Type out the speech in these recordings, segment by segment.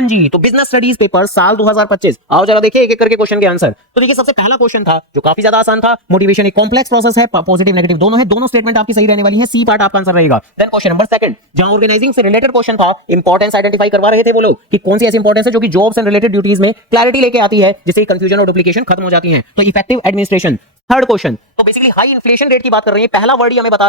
हाँ जी, तो business studies paper साल 2025। आओ जरा देखिए एक एक करके क्वेश्चन के आंसर। तो देखिए सबसे पहला क्वेश्चन था जो काफी ज्यादा आसान था। मोटिवेशन एक कॉम्प्लेक्स प्रोसेस है, पॉजिटिव नेगेटिव दोनों है, दोनों स्टेटमेंट आपकी सही रहने वाली है, सी पार्ट आपका आंसर रहेगा। देन क्वेश्चन नंबर सेकंड, जहां ऑर्गेनाइजिंग से रिलेटेड क्वेश्चन था, इंपॉर्टेंस आइडेंटिफाई करवा रहे थे वो लोग कि कौन सी ऐसी इंपॉर्टेंस है जो कि जॉब्स एंड रिलेटेड ड्यूटीज में क्लैरिटी लेके आती है, जिससे कंफ्यूजन और डुप्लीकेशन खत्म हो जाती है। तो इफेक्टिव एडमिनिस्ट्रेशन। थर्ड क्वेश्चन, तो बेसिकली हाई इन्फ्लेशन रेट की बात कर रहे हैं, पहला वर्ड ही हमें बता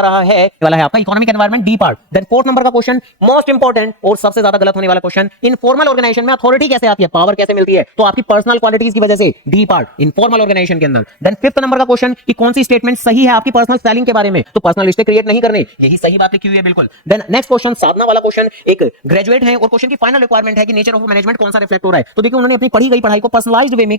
रहा है वाला है आपका economic environment, D part. Then fourth number का क्वेश्चन मोस्ट इंपॉर्टेंट और सबसे ज्यादा गलत होने वाला क्वेश्चन, इनफॉर्मल ऑर्गेनाइजेशन में अथॉरिटी कैसे आती है, पावर कैसे मिलती है, तो आपकी पर्सनल क्वालिटीज की वजह से, डी पार्ट इनफॉर्मल ऑर्गेनाइजेशन के अंदर। देन फिफ्थ नंबर का क्वेश्चन कि कौन सी स्टेटमेंट सही है आपकी पर्सनल स्टाइलिंग के बारे में, तो पर्सनल रिश्ते क्रिएट नहीं करने, यही सही बात लिखी हुई है बिल्कुल। देन नेक्स्ट क्वेश्चन साधना वाला क्वेश्चन, एक ग्रेजुएट है और क्वेश्चन की फाइनल रिक्वायरमेंट है कि नेचर ऑफ मैनेजमेंट कौन सा रिफ्लेक्ट हो रहा है, तो देखिए उन्होंने अपनी पढ़ी गई पढ़ाई को पर्सनलाइज्ड वे में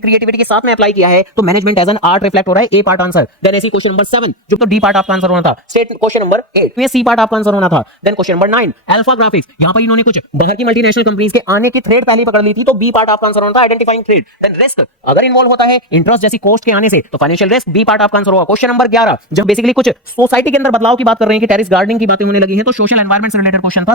क्रिएटिविटी के साथ में अप्लाई किया है, तो management as an art reflect हो रहा है, ए पार्ट आंसर। देन ऐसी क्वेश्चन नंबर 7 जो तो डी पार्ट आपका आंसर होना था। स्टेट क्वेश्चन नंबर 8 में सी पार्ट आपका आंसर होना था। Then question number 9 alpha graphics, यहां पर इन्होंने कुछ बाहर की मल्टीनेशनल कंपनीज के आने की थ्रेड पहले पकड़ ली थी, तो बी पार्ट आपका आंसर होना था, आइडेंटिफाइंग थ्रेड। देन रिस्क अगर इन्वॉल्व होता है इंटरेस्ट जैसी कॉस्ट के आने से, तो फाइनेंशियल रिस्क, बी पार्ट आपका आंसर होगा। क्वेश्चन नंबर 11 जब बेसिकली कुछ सोसाइटी के अंदर बदलाव की बात कर रहे हैं कि टेरेस गार्डनिंग की बातें होने लगी हैं, तो सोशल एनवायरनमेंट से रिलेटेड क्वेश्चन था,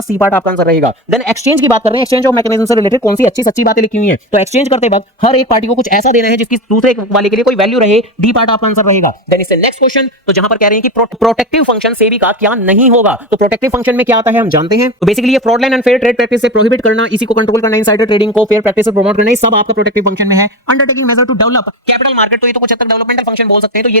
सी पार्ट आपका आंसर रहेगा। देन एक्सचेंज की बात कर रहे हैं, एक्सचेंज ऑफ मैकेनिज्म से रिलेटेड कौन सी अच्छी सच्ची बातें लिखी हुई हैं, तो एक्सचेंज करते वक्त हर एक पार्टी को कुछ ऐसा देना है जिसकी दूसरे वाले के लिए कोई वैल्यू रहे, डी पार्ट आपका आंसर रहेगा। देन इससे नेक्स्ट क्वेश्चन, तो जहां पर कह रहे हैं कि प्रोटेक्टिव फंक्शन सेबी का क्या नहीं होगा, तो प्रोटेक्टिव फंक्शन में क्या आता है हम जानते हैं, तो बेसिकली ये fraudulent and fair trade practice से प्रोहिबिट करना, इसी को कंट्रोल करना, इनसाइडर ट्रेडिंग को फेयर प्रैक्टिस से प्रमोट करना, ये सब आपका प्रोटेक्टिव फंक्शन में है। Undertaking measure to develop capital market, तो ये तो कुछ हद तक डेवलपमेंटल फंक्शन बोल सकते हैं, तो ये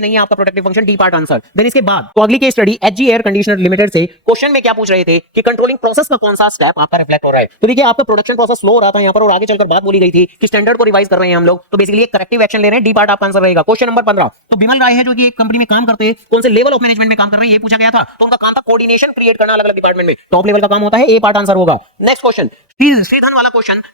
नहीं है आपका protective function, D part answer. Then इसके बाद तो अगली case study HG air conditioner limited से क्वेश्चन में क्या पूछ रहे थे कि कंट्रोलिंग प्रोसेस का कौन सा स्टेप आपका रिफ्लेक्ट हो रहा है, तो देखिए आपका प्रोडक्शन प्रोसेस स्लो हो रहा था यहां पर और आगे चलकर बात बोली गई थी कि स्टैंडर्ड को रिवाइज कर रहे हैं हम लोग, तो बेसिकली एक करेक्टिव एक्शन ले रहे हैं, डी पार्ट आपका आंसर रहेगा। क्वेश्चन नंबर 15, तो बिमल राय है जो कि एक कंपनी में काम करते हैं, कौन से लेवल ऑफ मैनेजमेंट में काम कर रहे हैं ये पूछा गया था, तो उनका काम था कोऑर्डिनेशन क्रिएट करना अलग अलग डिपार्टमेंट में, टॉप लेवल का काम होता है, ए पार्ट आंसर होगा। नेक्स्ट क्वेश्चन श्रीधन वाला क्वेश्चन,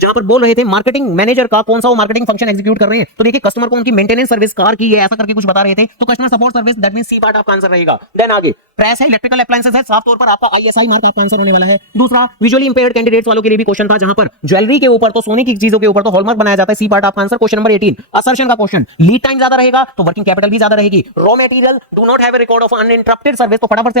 जहां पर बोल रहे थे मार्केटिंग मैनेजर का कौन सा वो मार्केटिंग फंक्शन एग्जीक्यूट कर रहे हैं, तो देखिए कस्टमर को उनकी मेंटेनेंस सर्विस कार की है ऐसा करके कुछ बता रहे थे, तो customer support service, that means C part आपका आंसर रहेगा। देन आगे प्रेस है, इलेक्ट्रिकल अप्लायंसेस है, साफ तौर पर आपका आईएसआई मार्क आपका आंसर होने वाला है। दूसरा विजुअली इंपेयर्ड कैंडिडेट्स वालों के लिए भी क्वेश्चन था, जहां पर ज्वेलरी के ऊपर तो सोने की चीजों के ऊपर तो हॉलमार्क बनाया जाता है, सी पार्ट आपका आंसर। क्वेश्चन नंबर 18 असर्शन का क्वेश्चन, लीड टाइम ज्यादा रहेगा तो वर्किंग कैपिटल भी ज्यादा रहेगी, raw material do not have a record of uninterrupted service, तो फटाफट से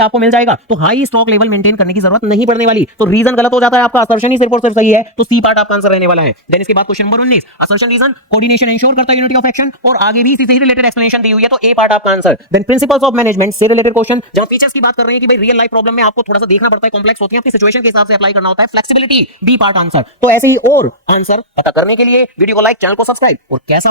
आपको मिल जाएगा, तो हाई स्टॉक लेवल मेंटेन करने की जरूरत नहीं पड़ने वाली, तो रीजन गलत हो जाता है आपका, असर्शन ही सिर्फ और सिर्फ सही है, तो सी पार्ट आपका आंसर रहने वाला है। देन इसके बाद question number 19 assertion reason coordination ensure करता है यूनिटी ऑफ एक्शन, और आगे भी इसी से रिलेटेड एक्सप्लेनेशन दी हुई है, तो ए पार्ट आपका answer. Then principles of management से रिलेटेड क्वेश्चन, जहां फीचर्स की बात कर रहे हैं कि भाई रियल लाइफ प्रॉब्लम में आपको थोड़ा सा देखना पड़ता है, कॉम्प्लेक्स होती है, आपकी सिचुएशन के हिसाब से अप्लाई करना होता है, फ्लेक्सिबिलिटी, बी पार्ट आंसर। तो ऐसे ही और आंसर पता करने के लिए वीडियो को लाइक, चैनल को सब्सक्राइब, और कैसा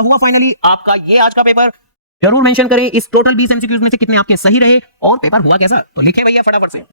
हुआ फाइनली आपका ये आज का पेपर जरूर मेंशन करें, इस टोटल 20 एमसीक्यूज में से कितने आपके सही रहे और पेपर हुआ कैसा, तो लिखे भैया फटाफट से।